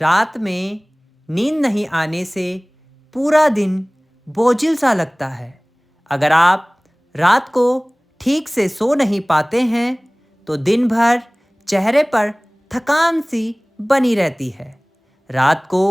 रात में नींद नहीं आने से पूरा दिन बोझिल सा लगता है। अगर आप रात को ठीक से सो नहीं पाते हैं तो दिन भर चेहरे पर थकान सी बनी रहती है। रात को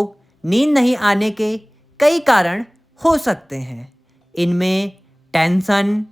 नींद नहीं आने के कई कारण हो सकते हैं। इनमें टेंशन,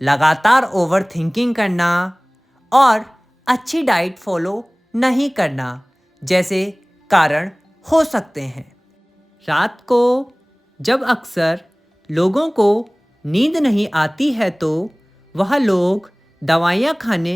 लगातार ओवर थिंकिंग करना और अच्छी डाइट फॉलो नहीं करना जैसे कारण हो सकते हैं। रात को जब अक्सर लोगों को नींद नहीं आती है तो वह लोग दवाइयाँ खाने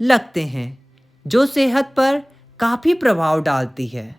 लगते हैं जो सेहत पर काफ़ी प्रभाव डालती है।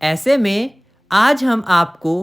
ऐसे में आज हम आपको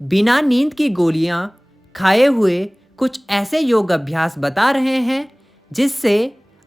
बिना नींद की गोलियां खाए हुए कुछ ऐसे योग अभ्यास बता रहे हैं जिससे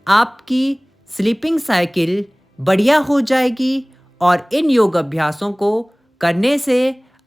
आपकी स्लीपिंग साइकिल बढ़िया हो जाएगी और इन योग अभ्यासों को करने से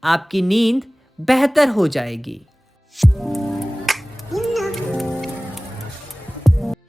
आपकी नींद बेहतर हो जाएगी।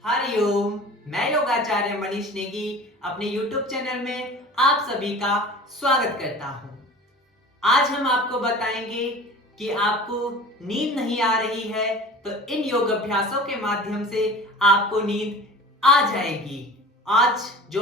हरिओम, मैं योगाचार्य मनीष नेगी अपने YouTube चैनल में आप सभी का स्वागत करता हूं। आज हम आपको बताएंगे कि आपको नींद नहीं आ रही है तो इन योग अभ्यासों के माध्यम से आपको नींद आ जाएगी। आज जो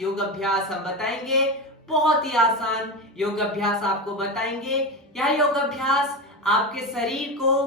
योग अभ्यास हम बताएंगे बहुत ही आसान योग अभ्यास आपको बताएंगे। यह योग अभ्यास आपके शरीर को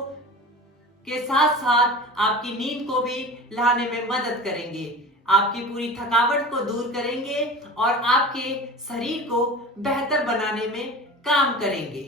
के साथ साथ आपकी नींद को भी लाने में मदद करेंगे, आपकी पूरी थकावट को दूर करेंगे और आपके शरीर को बेहतर बनाने में काम करेंगे।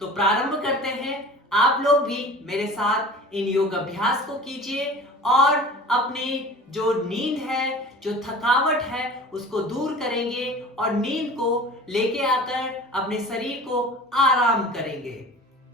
तो प्रारंभ करते हैं। आप लोग भी मेरे साथ इन योग अभ्यास को कीजिए और अपनी जो नींद है, जो थकावट है उसको दूर करेंगे और नींद को लेके आकर अपने शरीर को आराम करेंगे।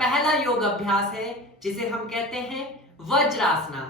पहला योग अभ्यास है जिसे हम कहते हैं वज्रासना।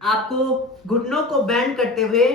आपको घुटनों को बेंड करते हुए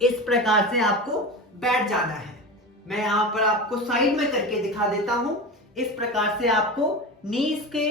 इस प्रकार से आपको बैठ जाना है। मैं यहाँ पर आपको साइड में करके दिखा देता हूं। इस प्रकार से आपको नीज के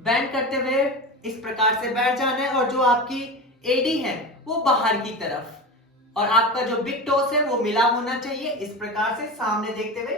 बेंड करते हुए इस प्रकार से बैठ जाना है और जो आपकी एडी है वो बाहर की तरफ और आपका जो बिग टोस है वो मिला होना चाहिए। इस प्रकार से सामने देखते हुए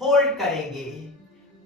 होल्ड करेंगे।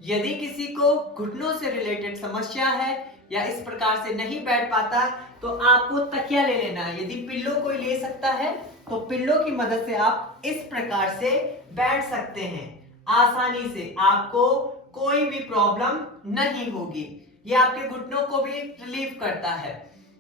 यदि किसी को घुटनों से रिलेटेड समस्या है या इस प्रकार से नहीं बैठ पाता तो आपको तकिया ले लेना है। यदि पिल्लो कोई ले सकता है तो पिल्लो की मदद से आप इस प्रकार से बैठ सकते हैं। आसानी से आपको कोई भी प्रॉब्लम नहीं होगी। ये आपके घुटनों को भी रिलीव करता है।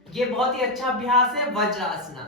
ये बहुत ही अच्छा अभ्यास है वज्रासना।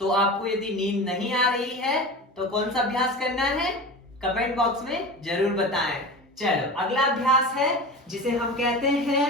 तो आपको यदि नींद नहीं आ रही है तो कौन सा अभ्यास करना है कमेंट बॉक्स में जरूर बताएं। चलो अगला अभ्यास है जिसे हम कहते हैं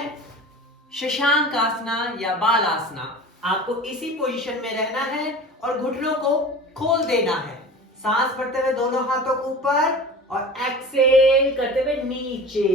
शशांक आसना या बाल आसना। आपको इसी पोजीशन में रहना है और घुटनों को खोल देना है। सांस भरते हुए दोनों हाथों को ऊपर और एक्सेल करते हुए नीचे।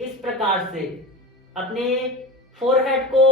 इस प्रकार से अपने फोरहेड को,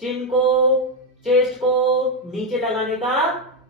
चिन को, चेस्ट को नीचे लगाने का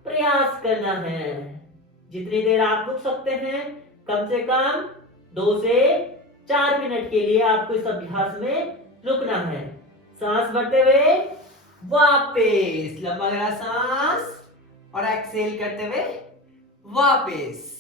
प्रयास करना है। जितनी देर आप रुक सकते हैं कम से कम 2 से 4 मिनट के लिए आपको इस अभ्यास में रुकना है। सांस भरते हुए वापस लंबा गहरा सांस और एक्सेल करते हुए वापस।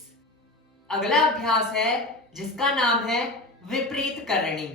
अगला अभ्यास है जिसका नाम है विपरीत करणी।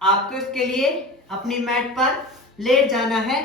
आपको इसके लिए अपनी मैट पर लेट जाना है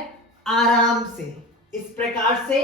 आराम से इस प्रकार से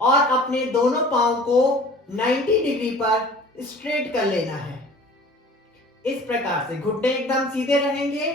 और अपने दोनों पांव को 90 डिग्री पर स्ट्रेट कर लेना है। इस प्रकार से घुटने एकदम सीधे रहेंगे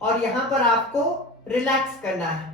और यहां पर आपको रिलैक्स करना है।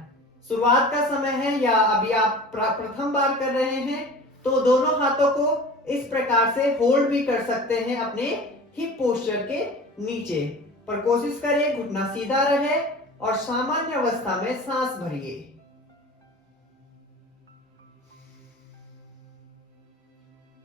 शुरुआत का समय है या अभी आप प्रथम बार कर रहे हैं तो दोनों हाथों को इस प्रकार से होल्ड भी कर सकते हैं अपने हिप पोस्चर के नीचे। पर कोशिश करें घुटना सीधा रहे और सामान्य अवस्था में सांस भरिए।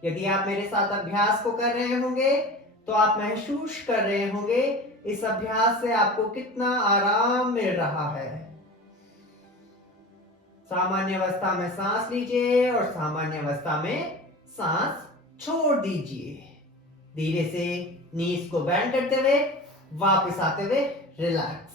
यदि आप मेरे साथ अभ्यास को कर रहे होंगे तो आप महसूस कर रहे होंगे इस अभ्यास से आपको कितना आराम मिल रहा है। सामान्य अवस्था में सांस लीजिए और सामान्य अवस्था में सांस छोड़ दीजिए। धीरे से नीज को बेंड करते हुए वापस आते हुए रिलैक्स।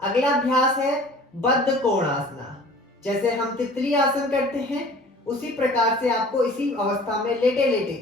अगला अभ्यास है बद्ध कोणासना। जैसे हम तितली आसन करते हैं उसी प्रकार से आपको इसी अवस्था में लेटे लेटे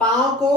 पांव को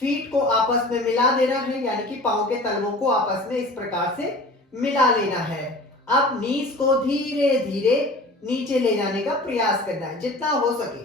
फीट को आपस में मिला देना है, यानी कि पांव के तलवों को आपस में इस प्रकार से मिला लेना है। अब नीज को धीरे धीरे नीचे ले जाने का प्रयास करना है जितना हो सके।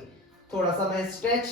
थोड़ा सा मैं स्ट्रेच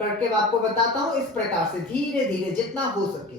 करके आपको बताता हूं। इस प्रकार से धीरे धीरे जितना हो सके,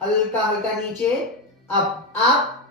हल्का हल्का नीचे, अप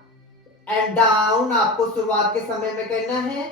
एंड डाउन आपको शुरुआत के समय में करना है।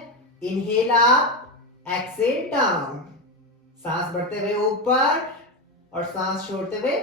Inhale up, exhale down. सांस बढ़ते हुए ऊपर और सांस छोड़ते हुए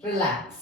रिलैक्स।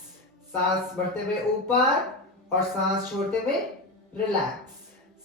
सांस बढ़ते हुए ऊपर और सांस छोड़ते हुए रिलैक्स।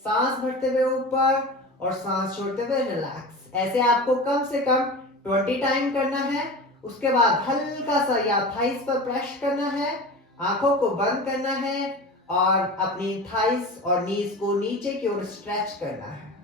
सांस भरते हुए ऊपर और सांस छोड़ते हुए रिलैक्स। ऐसे आपको कम से कम 20 टाइम करना है। उसके बाद हल्का सा या थाइस पर प्रेस करना है, आंखों को बंद करना है और अपनी थाइस और नीज को नीचे की ओर स्ट्रेच करना है,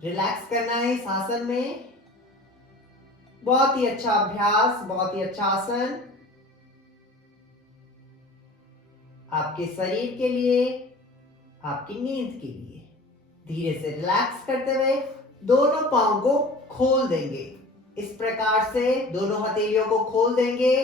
रिलैक्स करना है इस आसन में। बहुत ही अच्छा अभ्यास, बहुत ही अच्छा आसन आपके शरीर के लिए, आपकी नींद के लिए। धीरे से रिलैक्स करते हुए दोनों पांव को खोल देंगे। इस प्रकार से दोनों हथेलियों को खोल देंगे।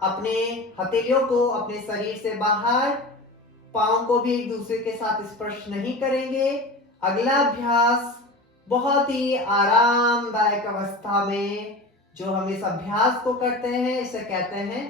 अपने हथेलियों को अपने शरीर से बाहर, पांव को भी एक दूसरे के साथ स्पर्श नहीं करेंगे। अगला अभ्यास बहुत ही आरामदायक अवस्था में जो हम इस अभ्यास को करते हैं, इसे कहते हैं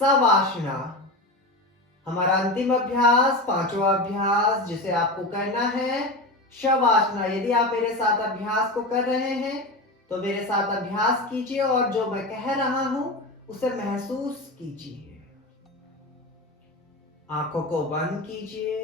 शवासना। हमारा अंतिम अभ्यास, पांचवा अभ्यास जिसे आपको करना है, शवासना। यदि आप मेरे साथ अभ्यास को कर रहे हैं तो मेरे साथ अभ्यास कीजिए और जो मैं कह रहा हूं उसे महसूस कीजिए। आंखों को बंद कीजिए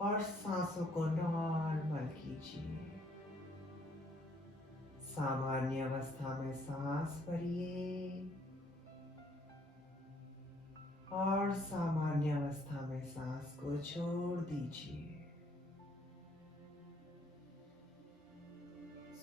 और सांसों को नॉर्मल कीजिए। सामान्य अवस्था में सांस भरिए और सामान्य अवस्था में सांस को छोड़ दीजिए।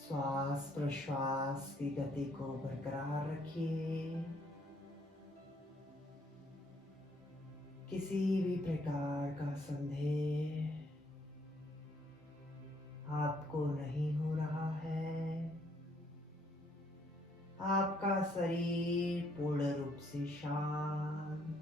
श्वास प्रश्वास की गति को बरकरार रखिए। किसी भी प्रकार का संदेह आपको नहीं हो रहा है। आपका शरीर पूर्ण रूप से शांत।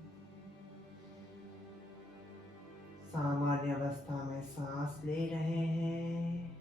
सामान्य अवस्था में सांस ले रहे हैं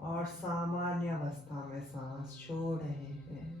और सामान्य अवस्था में सांस छोड़ रहे हैं।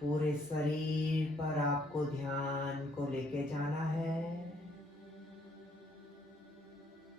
पूरे शरीर पर आपको ध्यान को लेके जाना है।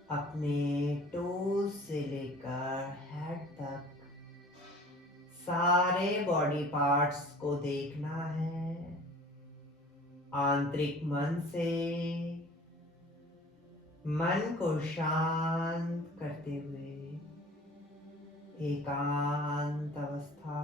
अपने टोज से लेकर हेड तक सारे बॉडी पार्ट्स को देखना है। आंतरिक मन से मन को शांत करते हुए एकांत अवस्था,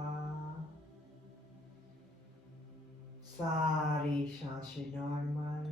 सारी सांसें नॉर्मल,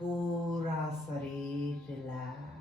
पूरा शरीर रिलैक्स।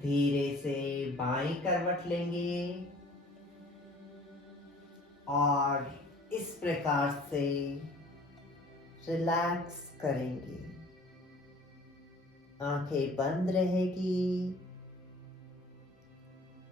धीरे से बाईं करवट लेंगे और इस प्रकार से रिलैक्स करेंगे। आंखें बंद रहेगी।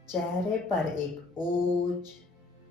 चेहरे पर एक ओज,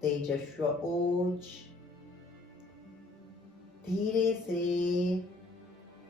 तेजस्वी ओज। धीरे से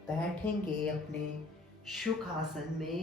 बैठेंगे अपने सुखासन में।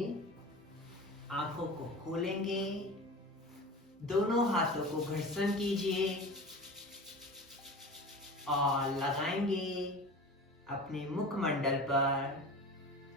आंखों को खोलेंगे, दोनों हाथों को घर्षण कीजिए और लगाएंगे अपने मुखमंडल पर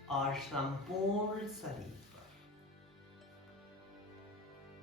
और संपूर्ण शरीर पर।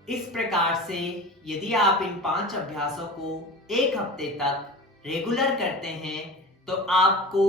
इस प्रकार से यदि आप इन 5 अभ्यासों को 1 हफ्ते तक रेगुलर करते हैं तो आपको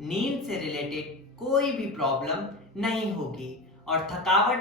नींद से रिलेटेड कोई भी प्रॉब्लम नहीं होगी। और थकावट,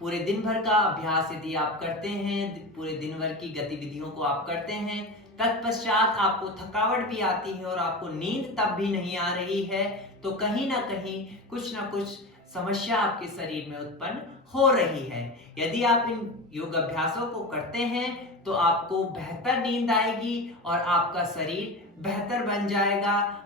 पूरे दिन भर का अभ्यास यदि आप करते हैं, पूरे दिन भर की गतिविधियों को आप करते हैं, तत्पश्चात आपको थकावट भी आती है और आपको नींद तब भी नहीं आ रही है, तो कहीं ना कहीं कुछ ना कुछ समस्या आपके शरीर में उत्पन्न हो रही है। यदि आप इन योग अभ्यासों को करते हैं तो आपको बेहतर नींद आएगी और आपका शरीर बेहतर बन जाएगा।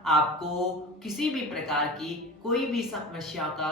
आपको किसी भी प्रकार की कोई भी समस्या का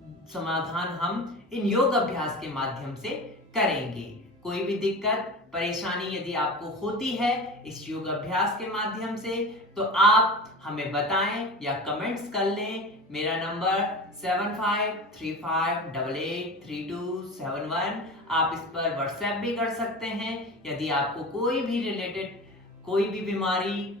समाधान हम इन योग अभ्यास के माध्यम से करेंगे। कोई भी दिक्कत परेशानी यदि आपको होती है इस योग अभ्यास के माध्यम से तो आप हमें बताएं या कमेंट्स कर लें। मेरा नंबर 7535883271। आप इस पर व्हाट्सएप भी कर सकते हैं। यदि आपको कोई भी रिलेटेड कोई भी बीमारी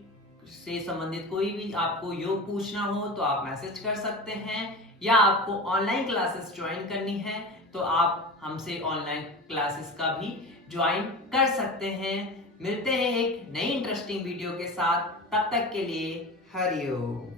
से संबंधित कोई भी आपको योग पूछना हो तो आप मैसेज कर सकते हैं, या आपको ऑनलाइन क्लासेस ज्वाइन करनी है तो आप हमसे ऑनलाइन क्लासेस का भी ज्वाइन कर सकते हैं। मिलते हैं एक नई इंटरेस्टिंग वीडियो के साथ, तब तक के लिए हरिओम।